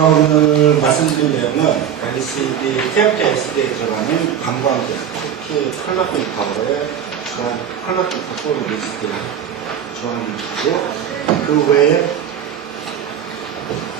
제가 오늘 말씀드릴 내용은 LCD, TFT LCD에 들어가는 감광제, 특히 컬러 필터의 컬러 필터 포 리스트를 주어하고, 그 외에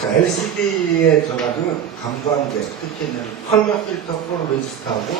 LCD에 들어가는 감광제, 특히 컬러 필터 포 리스트하고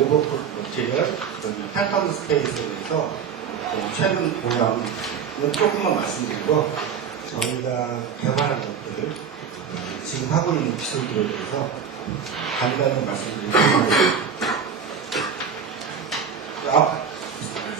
오버풋 머티리얼, 패턴 스페이스에 대해서 최근 보양은 조금만 말씀드리고, 저희가 개발한 것들, 지금 하고 있는 기술들에 대해서 간단히 말씀드리겠습니다. 앞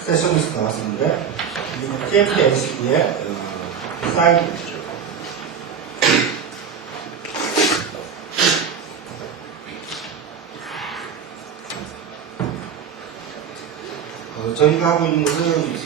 세션에서 나왔었는데, 이는 TFT LCD의 사이즈죠. 저희가 하고 있는 것은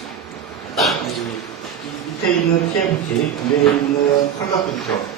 밑에 있는 TFT, 위에 있는 컬러 필터,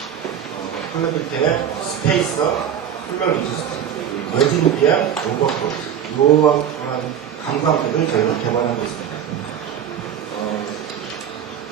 컬러 필터의 스페이서, 컬러 리지스트, 머지미디안, 오버풋, 이러한 감광제를 저희가 개발하고 있습니다.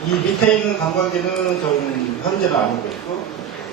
이 밑에 있는 감광제는 저희는 현재는 안 하고 있고,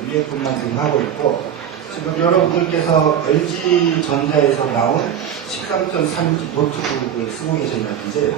위에 분만 지금 하고 있고, 지금 여러분들께서 LG전자에서 나온 13.3인치 노트북을 쓰고 계신다든지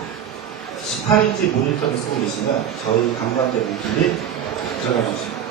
18인치 모니터를 쓰고 계시면 저희 감광제 모듈이 들어가 주십니다.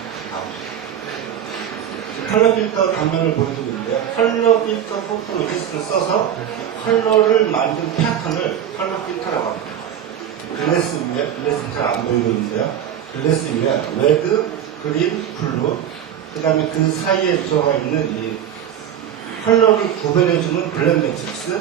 컬러 필터 단면을 보여주고 있는데요. 컬러 필터 포토 리스트를 써서 컬러를 만든 패턴을 컬러 필터라고 합니다. 글래스 위에, 글래스는 잘 안 보이고 있는데요. 글래스 위에 레드, 그린, 블루, 그 다음에 그 사이에 들어가 있는 이 컬러를 구별해주는 블렌드 매트릭스,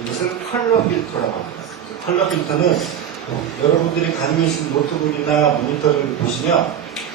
이것을 컬러 필터라고 합니다. 컬러 필터는 여러분들이 가지고 계신 노트북이나 모니터를 보시면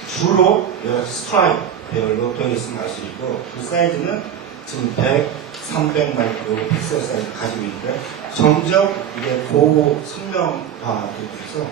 주로 스트라이프 배열로 되어 있음을 알 수 있고, 그 사이즈는 지금 100, 300 마이크로 픽셀 사이즈 가지고 있는데, 점점 이게 고고 선명화되고 있어서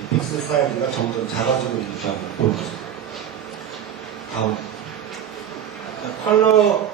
이 픽셀 사이즈가 점점 작아지고 있는 점을 보여주죠. 다음. 컬러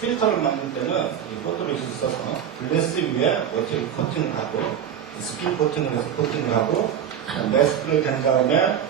필터를 만들 때는 이 포토리스트를 써서 글래스 위에 머티리얼 코팅을 하고, 스핀 코팅을 해서 코팅을 하고, 매스크를 된 다음에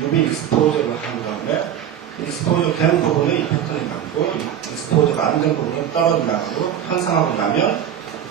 UV 익스포저를 한 다음에 익스포저 된 부분은 이 패턴이 나오고, 익스포저가 안 된 부분은 떨어져 나가고 현상하고 나면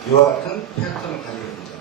이와 같은 패턴을 가지게 됩니다.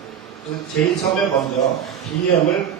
그래서 제일 처음에 먼저 BM을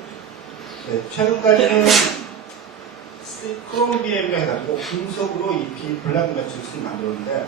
최근까지는 크롬 BM이라 해가지고 금속으로 이 블랙 매트릭스를 만들었는데,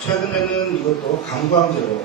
최근에는 이것도 감광제로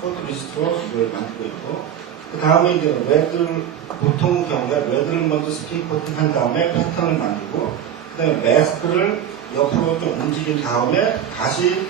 포토리스트로 이걸 만들고 있고, 그 다음에 이제 레드를, 보통 경우에 레드를 먼저 스킨 코팅 한 다음에 패턴을 만들고, 그 다음에 마스크를 옆으로 좀 움직인 다음에 다시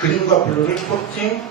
그린과 블루를 코팅,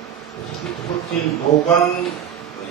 노광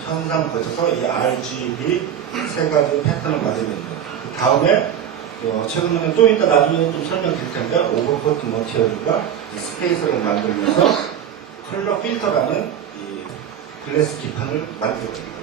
현상 거쳐서 이 RGB 세 가지 패턴을 만들게 됩니다. 그 다음에 최근에는 좀 이따 나중에 좀 설명드릴 텐데, 오버코트 머티리얼과 스페이스를 만들면서 컬러 필터라는 이 글래스 기판을 만들게 됩니다.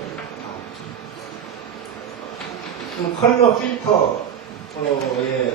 컬러 필터에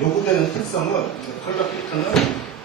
요구되는 특성은, 컬러 필터는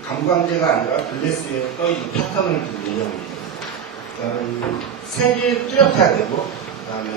감광제가 아니라 글래스 위에 떠있는 패턴을 얘기하고 있습니다. 색이 뚜렷해야 되고, 그 다음에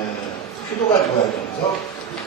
휘도가 좋아야 되면서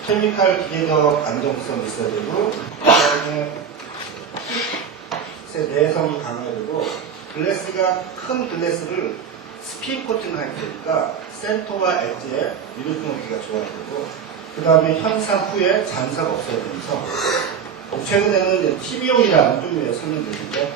케미칼 기계적 안정성이 있어야 되고, 그 다음에 내성이 강해야 되고, 글래스가 큰 글래스를 스핀 코팅을 할 테니까 센터와 엣지에 유니폼티가 좋아야 되고, 그 다음에 현상 후에 잔사가 없어야 되면서, 최근에는 TV용이라는 좀 위에 설명드리는데,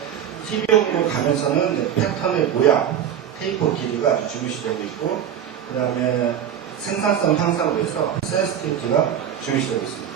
TV용으로 가면서는 패턴의 모양, 테이프 길이가 아주 중요시되고 있고, 그 다음에 생산성 향상을 위해서 센스티비티가 중요시되고 있습니다.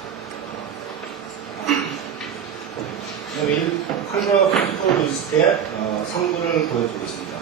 여기 컬러 필터 리스트의 성분을 보여주고 있습니다.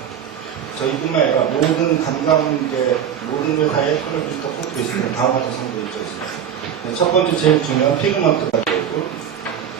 저희뿐만 아니라 모든 감광제, 모든 회사의 컬러 필터 포토 리스트는 다음과 같은 성분이 있습니다. 첫 번째 제일 중요한 피그먼트가 되고,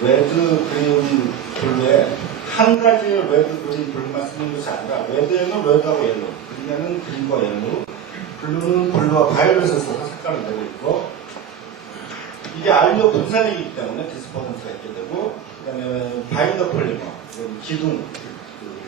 레드, 그린, 블루에 한 가지 레드, 그린, 블루만 쓰는 것이 아니라, 레드에는 레드하고 옐로우, 그린에는 그린과 옐로우, 블루는 블루와 바이올렛을 써서 색깔을 내고 있고, 이게 알료 분산이기 때문에 디스퍼던스가 있게 되고, 그 다음에 바인더 폴리머, 기둥,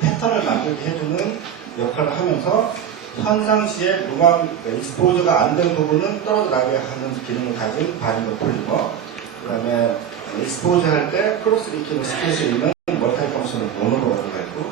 패턴을 만들게 해주는 역할을 하면서 현상시에 노광 익스포저가 안 된 부분은 떨어져 나게 하는 기능을 가진 바인더 폴리머, 그 다음에 익스포저 할 때 크로스 링킹을 시킬 수 있는 멀티 펑션을 모노로가 들어가 있고,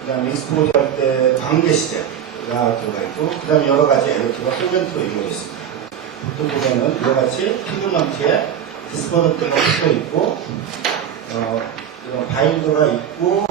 그 다음에 익스포저 할 때 광대 시제가 들어가 있고, 그 다음에 여러 가지 엘렉트가 필멘트로 이루어져 있습니다. 보통 보면은 이와 같이 피그먼트에 디스퍼던트가 붙어 있고, 이런 바인더가 있고,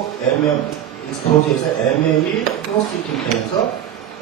익스포저에서 MM이 크로스 링킹 되면서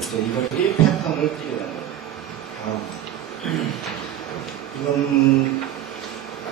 이것들이 패턴을 띄게 되는 겁니다. 이건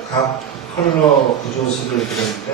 각 컬러 구조식을 그렸는데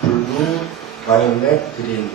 블루, 바이올렛, 그린,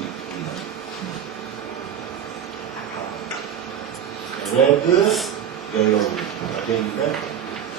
레드, 옐로우 이렇게 있는데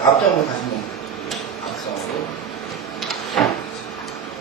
앞장으로 다시 보면 앞장으로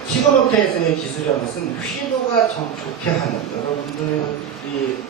피그먼트에서의 기술이라는 것은 휘도가 좀 좋게 하는, 여러분들이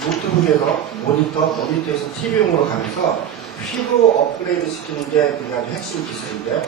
노트북에서 모니터에서 TV용으로 가면서 휘도 업그레이드 시키는 게 아주 핵심 기술인데,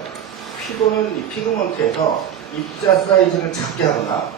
휘도는 이 피그먼트에서 입자 사이즈를 작게 하거나,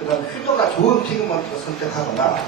그 다음에 휘도가 좋은 피그먼트를 선택하거나,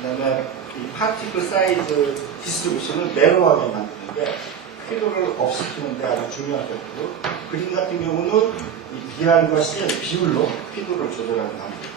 그 다음에 이 파티클 사이즈 디스트리뷰션을 내로하게 만드는 게 휘도를 업시키는 데 아주 중요한 것이고, 그림 같은 경우는 이 BR과 CL 비율로 휘도를 조절하는 겁니다.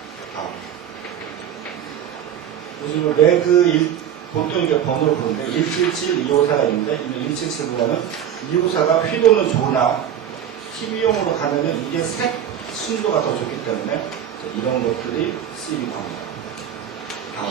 요즘 레드 보통 이게 번호를 부르는데 177, 254가 있는데 177보다는 254가 휘도는 좋으나 TV용으로 가면은 이게 색 순도가 더 좋기 때문에 이런 것들이 쓰이기도 합니다. 다음.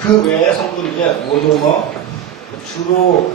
그 외의 성분인데 모노머 주로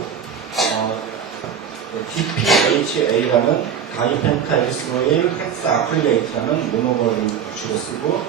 DPHA라는 다이펜타일스로일 헥스아크릴레이트라는 모노머를 주로 쓰고,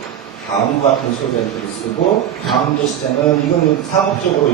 다음과 같은 솔벤트를 쓰고, 다음 게시자는 이거는 상업적으로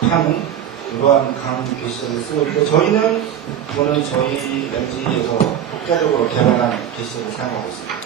파는 이러한 강 게시자를 쓰고 있고, 저희는 이거는 저희 MG에서 독자적으로 개발한 게시자를 사용하고 있습니다.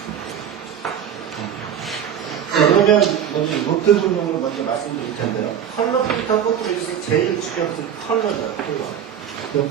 그러면 먼저 노트북용을 먼저 말씀드릴 텐데요. 컬러 필터 포토에서 제일 중요한 것은 컬러죠.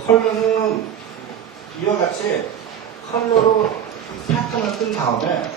컬러는 이와 같이 컬러로 패턴을 뜬 다음에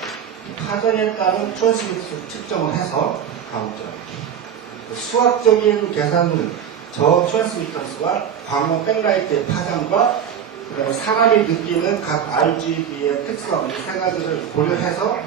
파장에 따른 트랜스미터 측정을 해서 가급적 수학적인 계산은 저 트랜스미터스와 광원 백라이트의 파장과 그다음에 사람이 느끼는 각 RGB의 특성 이 세 가지를 고려해서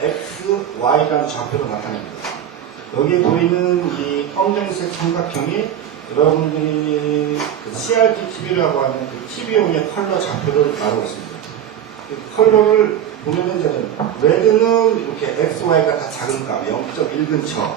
X, Y라는 좌표로 나타냅니다. 여기 보이는 이 검정색 삼각형이 여러분들이 CRT TV라고 하는 그 TV용의 컬러 좌표를 말하고 있습니다. 그 컬러를 보면은 이제는 레드는 이렇게 X, Y가 다 작은 값 0.1 근처,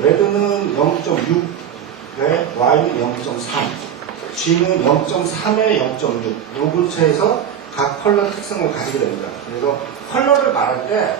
레드는 0.6에 Y는 0.3, G는 0.3에 0.6 요 근처에서 각 컬러 특성을 가지게 됩니다. 그래서 컬러를 말할 때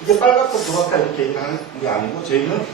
이게 빨갛고 노랗다 이렇게 얘기하는 게 아니고, 저희는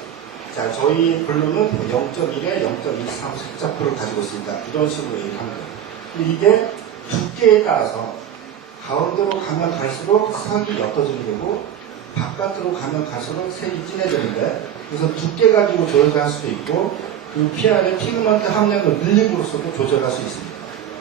저희 블루는 0.1에 0.23 색자표를 가지고 있습니다. 이런 식으로 얘기합니다. 이게 두께에 따라서 가운데로 가면 갈수록 색이 옅어지는 거고, 바깥으로 가면 갈수록 색이 진해지는데, 그래서 두께 가지고 조절할 수도 있고, 그 PR의 피그먼트 함량을 늘림으로써도 조절할 수 있습니다.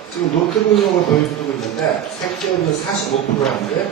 지금 노트북용을 보여주고 있는데 색제율이 45%라는데,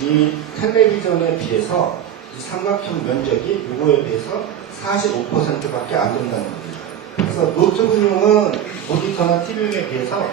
이 텔레비전에 비해서 이 삼각형 면적이 이거에 비해서 45%밖에 안 된다는 겁니다. 그래서 노트북용은 모니터나 TV용에 비해서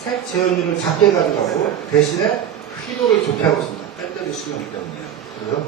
색 재현율을 작게 가져가고 대신에 휘도를 좋게 하고 있습니다. 배터리 수명이기 때문에요. 그래서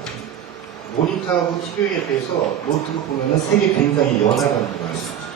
모니터하고 TV용에 비해서 노트북 보면은 색이 굉장히 연하다는 거예요.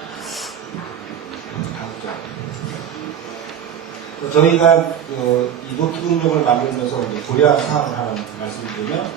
저희가 이 노트북용을 만들면서 고려한 사항을 하나 말씀드리면,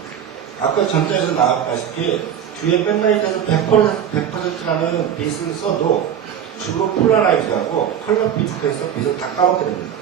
아까 전자에서 나왔다시피 뒤에 백라이트에서 100%라는 빛을 써도 주로 폴라라이즈하고 컬러 필터에서 빛을 다 까먹게 됩니다.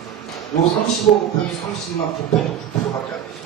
요 35 곱하기 30만 곱해도 9%밖에 안 되죠.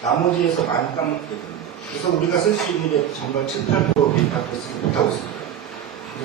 나머지에서 많이 까먹게 됩니다. 그래서 우리가 쓸 수 있는 게 정말 7, 8% 빛밖에 쓰지 못하고 있습니다.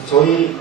저희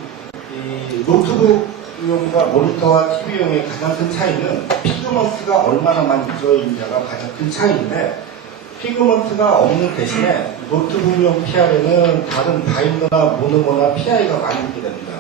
이 노트북용과 모니터와 TV용의 가장 큰 차이는 피그먼트가 얼마나 많이 들어있느냐가 가장 큰 차이인데, 피그먼트가 없는 대신에 노트북용 PR에는 다른 바인더나 모노머나 PI가 많이 있게 됩니다.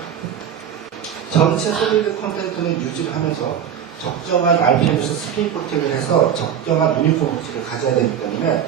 전체 솔리드 콘텐츠는 유지를 하면서 적정한 RPM에서 스피드 프로텍을 해서 적정한 유니폼리티를 가져야 되기 때문에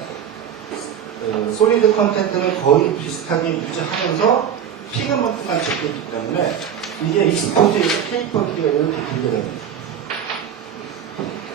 솔리드 콘텐츠는 거의 비슷하게 유지하면서 피그먼트만 적혀 있기 때문에 이게 익스포즈에서 테이퍼기가 이렇게 들게 됩니다.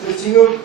그래서 지금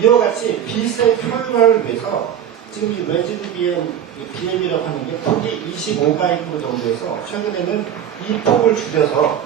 이와 같이 빛의 효율화를 위해서 지금 이 레지드 BM이라고 하는 게 폭이 25마이크로 정도에서 최근에는 이 폭을 줄여서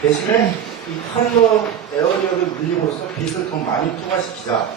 대신에 이 컬러 에어리어를 늘림으로써 빛을 더 많이 투과시키자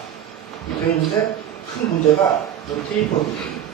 되어 있는데 큰 문제가 이 테이퍼입니다.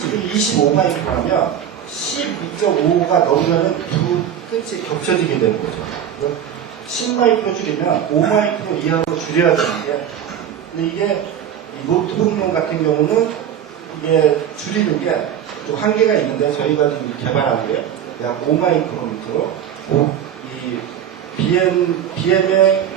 지금 25마이크로라면 12.5가 넘으면 두 끝이 겹쳐지게 되는 거죠. 10마이크로 줄이면 5마이크로 이하로 줄여야 되는데, 근데 이게 노트북용 같은 경우는 이게 줄이는 게 좀 한계가 있는데 저희가 지금 개발한 게 약 5마이크로미터로 이 BM의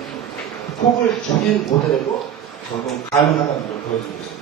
폭을 줄인 모델에도 적용 가능하다는 걸 보여주고 있습니다.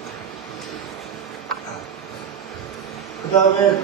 그 다음에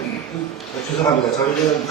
죄송합니다. 저희는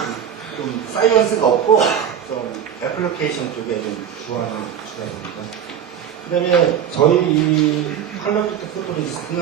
좀 사이언스가 없고 좀 애플리케이션 쪽에 좀 주하는 주장입니다. 그 다음에 저희 이 컬러피트 포토레지스트는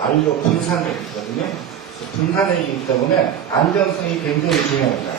알로 분산되거든요. 분산되기 때문에 안정성이 굉장히 중요합니다.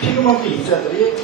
피그먼트 입자들이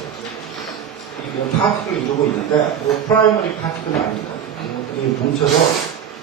파티클을 이루고 있는데 프라이머리 파티클은 아닙니다. 이것들이 뭉쳐서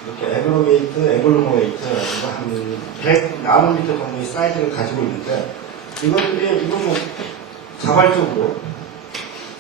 이렇게 에글로메이트 한 100나노미터 정도의 사이즈를 가지고 있는데 이것들이 이거는 자발적으로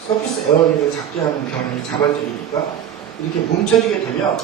서피스 에어리를 작게 하는 경향이 자발적이니까 이렇게 뭉쳐지게 되면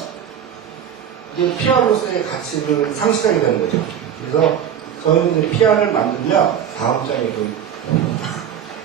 이게 PR로서의 가치를 상실하게 되는 거죠. 그래서 저희는 이제 PR을 만들면 다음 장에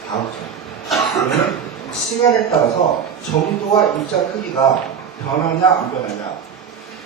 다음 장 시간에 따라서 점도와 입자 크기가 변하냐 안 변하냐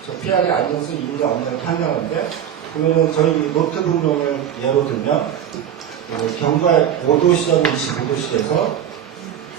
저 PR의 안정성이 있는지 없느냐를 판단하는데 그러면 저희 노트북용을 예로 들면 경과의 5도시하고 25도시에서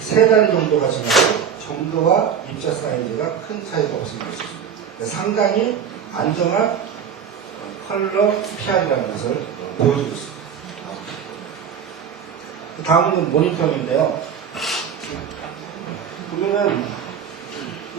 3달 정도가 지나고 점도와 입자 사이즈가 큰 차이가 없습니다. 상당히 안정한 컬러 PR이라는 것을 보여주고 있습니다. 다음은 모니터인데요. 보면은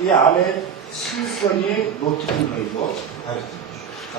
이 안에 실선이 노트북용이고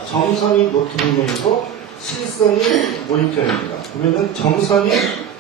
정선이 노트북용이고 실선이 모니터입니다. 보면은 정선이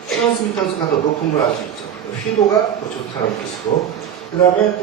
트랜스미터스가 더 높은 걸 알 수 있죠. 휘도가 더 좋다라고 보시고 그 다음에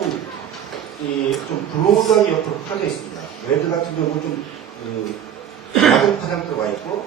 좀 브로드하게 옆으로 펴져 있습니다. 레드 같은 경우는 좀 낮은 파장도가 있고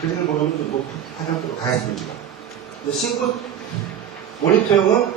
그림을 보면 좀 높은 파장도로 가 있습니다. 싱글 모니터용은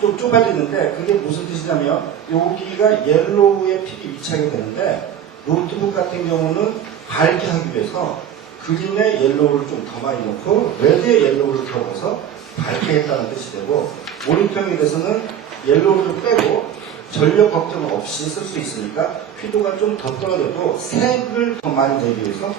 좀 좁아지는데 그게 무슨 뜻이냐면 여기가 옐로우의 픽이 위치하게 되는데 노트북 같은 경우는 밝게 하기 위해서 그린의 옐로우를 좀 더 많이 넣고 레드의 옐로우를 더 넣어서 밝게 했다는 뜻이 되고 모니터용에 대해서는 옐로우를 좀 빼고 전력 걱정 없이 쓸 수 있으니까 휘도가 좀 더 떨어져도 색을 더 많이 내기 위해서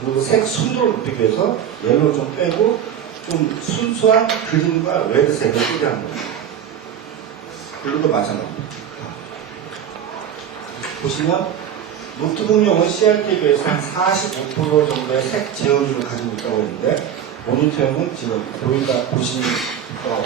그리고 색 순도를 높이기 위해서 옐로우 좀 빼고 좀 순수한 그린과 레드색을 쓰게 하는 겁니다. 블루도 마찬가지입니다. 보시면 노트북용은 CRT에 비해서 한 45% 정도의 색 제어율을 가지고 있다고 했는데 모니터용은 지금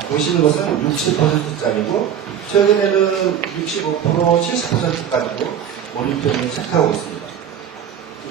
보시는 것은 60%짜리고 최근에는 65%, 70%까지도 모니터용을 체크하고 있습니다.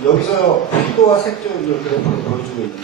여기서 휘도와 색 제어율을 그래프를 보여주고 있는데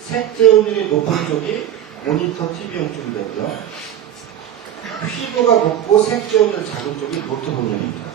색 제어율이 높은 쪽이 모니터 TV용 쪽이 되고요. 휘도가 높고 색 제어율이 작은 쪽이 노트북용입니다.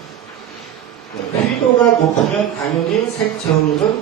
휘도가 높으면 당연히 색 제어율은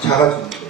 작아지는 거죠.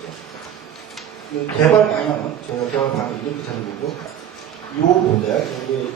개발 방향은 제가 개발 방향이 이렇게 되는 거고 이 모델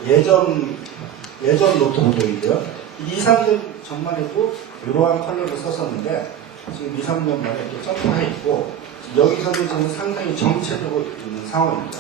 예전 노트북인데요. 2, 3년 전만 해도 이러한 컬러를 썼었는데 지금 2, 3년 만에 이렇게 점프해 있고 여기서도 지금 상당히 정체되고 있는 상황입니다.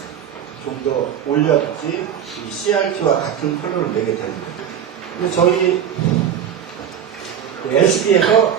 좀 더 올려야지 CRT와 같은 컬러를 내게 됩니다. 근데 저희 LCD에서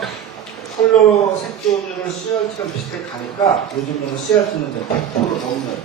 컬러 색조율을 CRT랑 비슷하게 가니까 요즘에는 CRT는 100% 넘는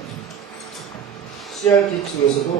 CRT 측에서도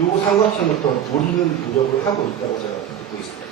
요 삼각형을 더 노리는 노력을 하고 있다고 제가 듣고 있습니다.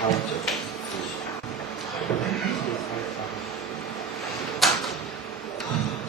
다음 점.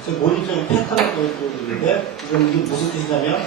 지금 모니터링 패턴을 보여주고 있는데 이건 이게 무슨 뜻이냐면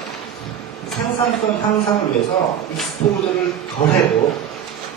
생산성 향상을 위해서 익스포저를 덜해도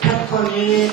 패턴이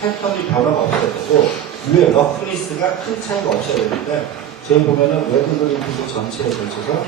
패턴이 변화가 없어야 되고 위에 러프니스가 큰 차이가 없어야 되는데 저희 보면은 웨드그린피드 전체에 걸쳐서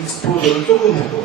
익스포저를 조금 해도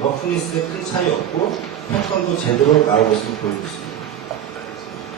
러프니스에 큰 차이 없고 패턴도 제대로 나오고 있음을 보이고 있습니다.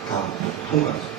다음 통과하죠.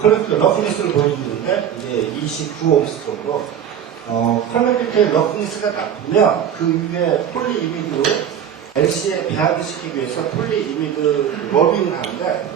컬렉트 러프니스를 보여주는데 이제 29옴스트록으로 컬렉 밑에 러프니스가 나쁘면 그 위에 폴리이미드로 LC에 배합을 시키기 위해서 폴리이미드 러빙을 하는데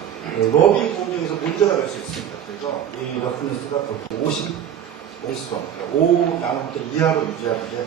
러빙 공정에서 문제가 될 수 있습니다. 그래서 이 러프니스가 보통 50옴스트록 5 나노미터 이하로 유지하는 게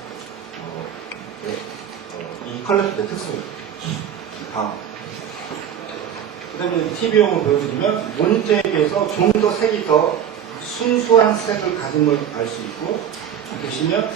이 컬렉트의 특성입니다. 다음. 그 다음에 TV용을 보여드리면 모니터에 비해서 좀 더 색이 더 순수한 색을 가짐을 알 수 있고 보시면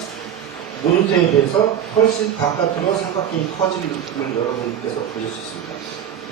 모니터에 비해서 훨씬 바깥으로 삼각형이 커진 느낌을 여러분께서 보실 수 있습니다.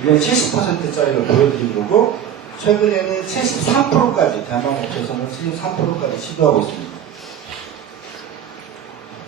이건 70%짜리를 보여드린 거고 최근에는 73%까지 대만 업체에서는 73%까지 시도하고 있습니다.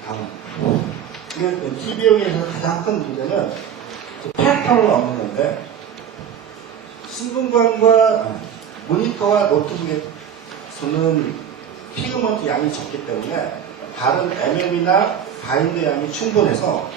다음. TV용에서 가장 큰 문제는 패턴을 얻는 건데 신분관과 모니터와 노트북에서는 피그먼트 양이 적기 때문에 다른 MM이나 바인드 양이 충분해서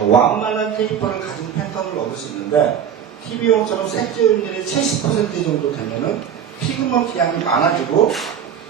완만한 테이퍼를 가진 패턴을 얻을 수 있는데 TV용처럼 색조율이 70% 정도 되면은 피그먼트 양이 많아지고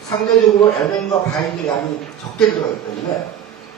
상대적으로 MM과 바인드 양이 적게 들어가기 때문에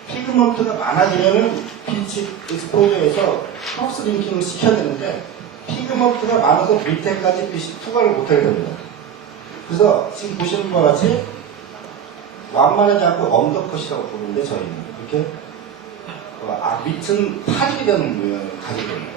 피그먼트가 많아지면은 빛이 익스포저에서 크로스 링킹을 시켜야 되는데 피그먼트가 많아서 밑에까지 빛이 투과를 못하게 됩니다. 그래서 지금 보시는 것과 같이 완만하지 않고 언더컷이라고 부르는데 저희는 이렇게 밑은 파지게 되는 모양을 가지고 있습니다.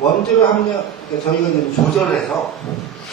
원재료 함량, 그러니까 저희가 이제 조절을 해서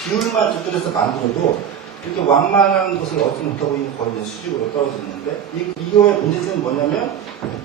비율만 조절해서 만들어도 이렇게 완만한 것을 얻지 못하고 있는 거의 이제 수직으로 떨어지는데 이거의 문제점은 뭐냐면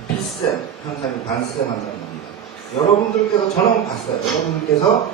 빛샘 현상이 반샘한다는 겁니다. 여러분들께서 저는 봤어요. 여러분들께서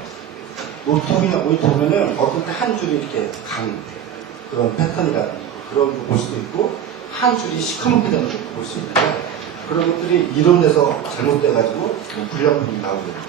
노트북이나 모니터 보면은 어떤 때 한 줄이 이렇게 간 그런 패턴이라든지 그런 거 볼 수도 있고 한 줄이 시커멓게 되는 것도 볼 수 있는데 그런 것들이 이론에서 잘못돼가지고 불량품이 나오게 됩니다.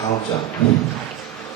다음 장.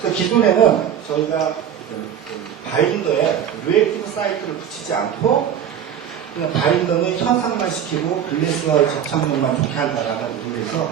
그래서 기존에는 저희가 바인더에 리액티브 사이트를 붙이지 않고 그냥 바인더는 현상만 시키고 글래스와 접착력만 좋게 한다라는 의미에서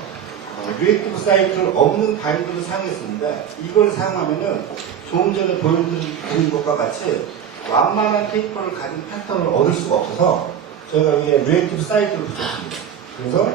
리액티브 사이트를 없는 바인더를 사용했었는데 이걸 사용하면은 조금 전에 보여드린 것과 같이 완만한 테이퍼를 가진 패턴을 얻을 수가 없어서 저희가 여기에 리액티브 사이트를 붙였습니다. 그래서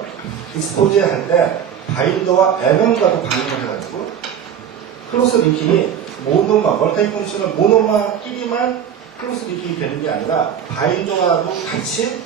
익스포즈 할 때 바인더와 MM과도 반응을 해가지고 크로스 링킹이 모노마, 멀티 펑션을 모노마끼리만 크로스 링킹이 되는 게 아니라 바인더와도 같이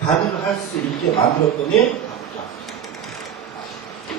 반응을 할 수 있게 만들었더니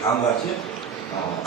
다음과 같이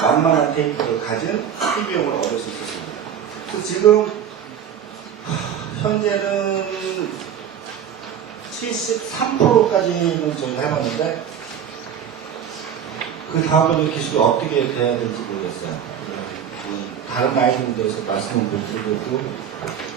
완만한 테이프를 가진 TV용을 얻을 수 있었습니다. 그래서 지금 현재는 73%까지는 저희가 해봤는데 그 다음에는 기술이 어떻게 돼야 될지 모르겠어요. 다른 아이들에 대해서 말씀을 못 드리고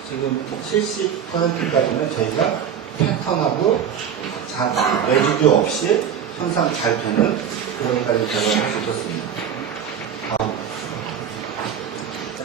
지금 70%까지는 저희가 패턴하고 레지듀 없이 현상 잘 되는 그런까지 개발할 수 있었습니다.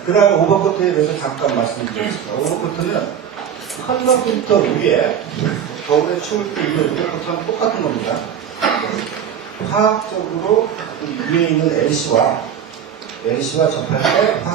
그 다음에 오버코트에 대해서 잠깐 말씀드리겠습니다. 오버코트는 컬러 필터 위에 겨울에 추울 때 위에 오버코트랑 똑같은 겁니다. 화학적으로 위에 있는 LC와 접할 때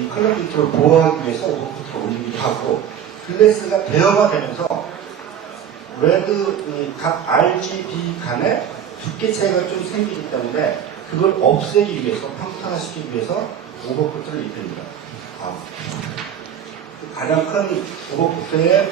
이 컬러 필터를 보호하기 위해서 오버코트를 올리기도 하고 글래스가 대여가 되면서 레드 각 RGB 간에 두께 차이가 좀 생기기 때문에 그걸 없애기 위해서 평탄화시키기 위해서 오버코트를 입힙니다. 가장 큰 오버코트의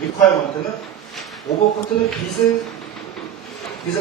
리ኳ어먼트는 오버코트는 빛을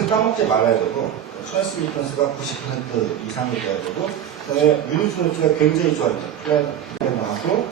까먹지 말아야 되고 트랜스미턴스가 90% 이상이 돼야 되고 그다음에 유닛 노트가 굉장히 좋아요. 플랫하고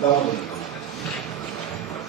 다운되는 겁니다.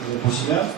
여기 보시면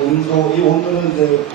온도, 이 온도는 이제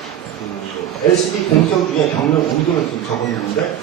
LCD 공정 중에 경력 온도를 지금 적어놓는데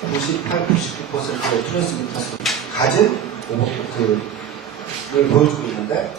98, 99%의 트랜스미터를 가진 오버코트를 보여주고 있는데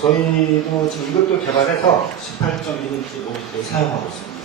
저희도 지금 이것도 개발해서 18.1인치 오버코트를 사용하고 있습니다.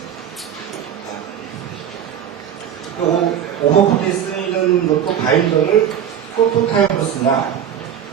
오버풋에 쓰이는 것도 바인더를 포토 타입으로 쓰냐,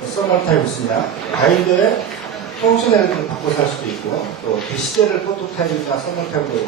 서머 타입으로 쓰냐, 바인더의 펑셔널리티를 바꿔서 할 수도 있고, 또 게시제를 포토 타입이나 서머 타입으로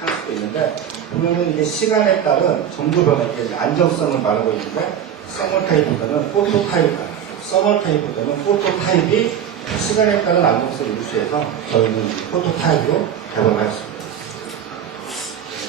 할 수도 있는데, 보면은 이게 시간에 따른 정보 변화, 안정성을 말하고 있는데, 서머 타입보다는 포토 타입, 서머 타입보다는 포토 타입이 시간에 따른 안정성을 유지해서 저희는 포토 타입으로 개발하였습니다.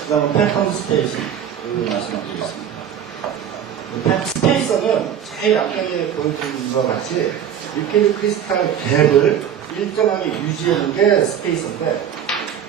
그 다음에 패턴 스페이스 말씀드리겠습니다. 스페이서는 제일 앞쪽에 보여드린 것 같이 리퀴드 크리스탈 갭을 일정하게 유지하는 게 스페이서인데,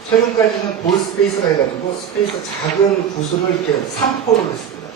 최근까지는 볼 스페이서가 해가지고 스페이서 작은 구슬을 이렇게 3포를 했습니다.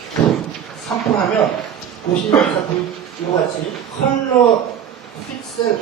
3포 하면 보시면서 이와 같이 컬러 픽셀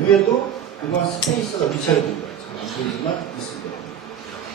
위에도 그동안 스페이서가 위치하게 된 거예요. 안 보이지만 있습니다.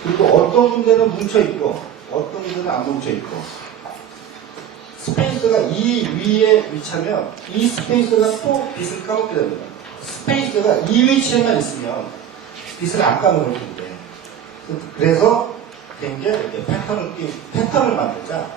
그리고 어떤 군데는 뭉쳐있고 어떤 군데는 안 뭉쳐있고, 스페이스가 이 위에 위치하면 이 스페이스가 또 빛을 까먹게 됩니다. 스페이스가 이 위치에만 있으면 빛을 안 까먹을 텐데, 그래서 된 게 이렇게 패턴을 만들자.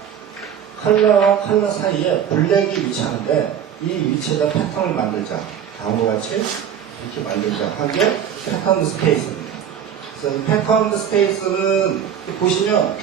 컬러와 컬러 사이에 블랙이 위치하는데 이 위치에다 패턴을 만들자. 다음과 같이 이렇게 만들자 한 게 패턴 스페이스입니다. 그래서 이 패턴 스페이스는 보시면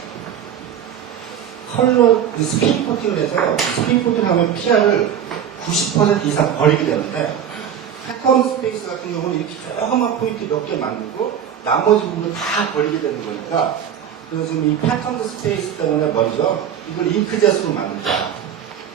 컬러 스피인 코팅을 해서, 스피인 코팅 하면 PR을 90% 이상 버리게 되는데, 패턴 스페이스 같은 경우는 이렇게 조그만 포인트 몇 개 만들고 나머지 부분을 다 버리게 되는 거니까, 그래서 지금 이 패턴 스페이스 때문에 먼저 이걸 잉크젯으로 만들자.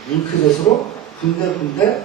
잉크젯으로 군데군데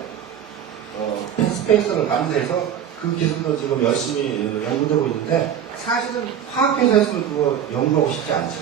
스페이스를 만들어서 그 기술도 지금 열심히 연구되고 있는데, 사실은 화학회사에서는 그거 연구하고 싶지 않죠.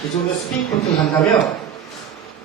기존에 스피인 코팅을 한다면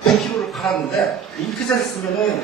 100kg를 팔았는데 잉크젯을 쓰면은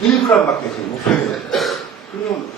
1g밖에 못 팔게 돼요. 그러면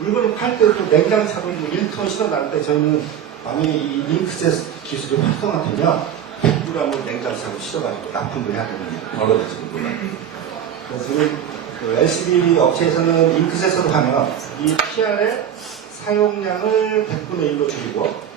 물건을 팔 때도 냉장차로 1톤 실어놨는데, 저희는 만약에 이 잉크젯 기술이 활성화되면 100g을 냉장차로 실어가지고 납품을 해야 되는 벌어져 지금. 그래서 지금 그 LCD 업체에서는 잉크젯으로 하면 이 PR의 사용량을 100분의 1로 줄이고,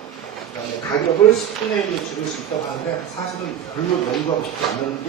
그다음에 가격을 10분의 1로 줄일 수 있다고 하는데, 사실은 별로 연구하고 싶지 않은 게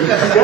잉크젯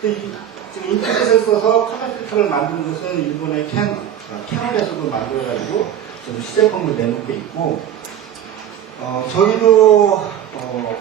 테크놀로지입니다. 지금 잉크젯을 써서 컬러 필터를 만드는 것은 일본의 캐논에서도 만들어가지고 좀 시제품을 내놓고 있고, 저희도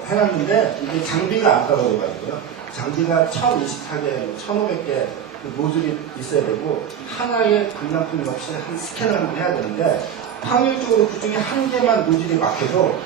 해놨는데 이게 장비가 안 따라줘가지고요. 장비가 1024개, 1500개 노즐이 있어야 되고, 하나의 불량품이 없이 한 스캐너를 해야 되는데, 확률적으로 그 중에 한 개만 노즐이 막혀도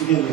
이게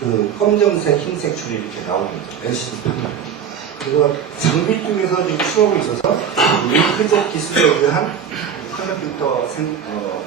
그 검정색, 흰색 줄이 이렇게 나오는 거죠. LCD 판넬. 그리고 장비 쪽에서 지금 추억이 있어서 잉크젯 기술에 의한 컬러 필터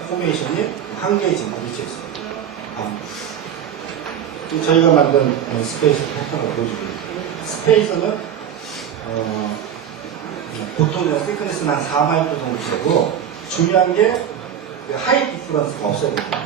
포메이션이 한계에 지금 부딪혀 있습니다. 저희가 만든 스페이스 패턴을 보여주고, 스페이스는 보통 시크니스는 한 4마이크 정도 되고, 중요한 게 하이 디퍼런스가 없어야 됩니다.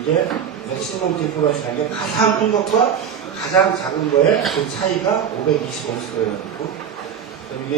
이게 맥시멈 디퍼런스라는 게 가장 큰 것과 가장 작은 거에 그 차이가 520옴스거리고, 이게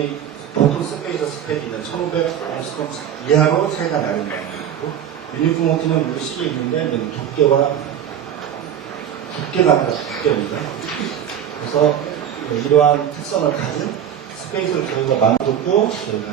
보통 스페이스는 1500옴스거 이하로 차이가 나는 거고, 유니폼 오티는 식이 있는데 두께가 두께입니다. 그래서 이러한 특성을 가진 스페이스를 저희가 만들었고, 저희가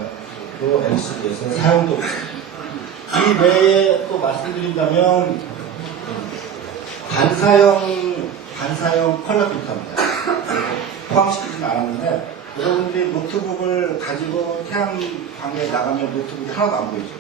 또 LCD에서 사용도 있습니다. 이 외에 또 말씀드린다면 반사형 컬러 필터입니다. 포함시키지는 않았는데, 여러분들이 노트북을 가지고 태양광에 나가면 노트북이 하나도 안 보이죠.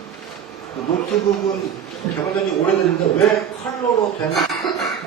노트북은 개발된 지 오래됐는데 왜 컬러로 된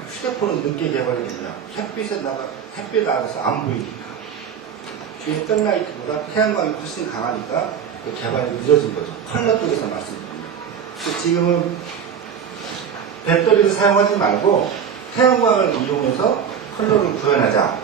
휴대폰은 늦게 개발이 됐냐? 햇빛에 나가서 안 보이니까. 뒤에 백라이트보다 태양광이 훨씬 강하니까 그 개발이 늦어진 거죠. 컬러 쪽에서 말씀드립니다. 지금은 배터리를 사용하지 말고 태양광을 이용해서 컬러를 구현하자.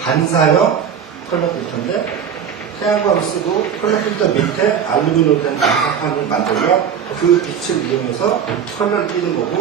반사형 컬러 필터인데, 태양광을 쓰고 컬러 필터 밑에 알루미늄 된 반사판을 만들면 그 빛을 이용해서 컬러를 띄는 거고,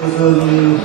그것은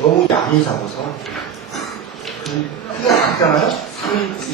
너무 양이 작아서 크기가 작잖아요. 3인치,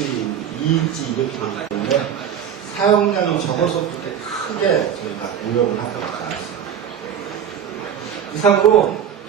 2인치 이렇게 되기 때문에 사용량이 적어서 그렇게 크게 저희가 노력을 하도록 하겠습니다. 이상으로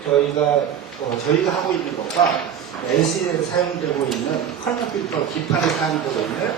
저희가 하고 있는 것과 LCD에 사용되고 있는 컬러 필터 기판에 사용되고 있는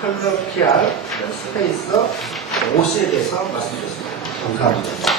컬러 PR 스페이서 OC에 대해서 말씀드렸습니다. 감사합니다.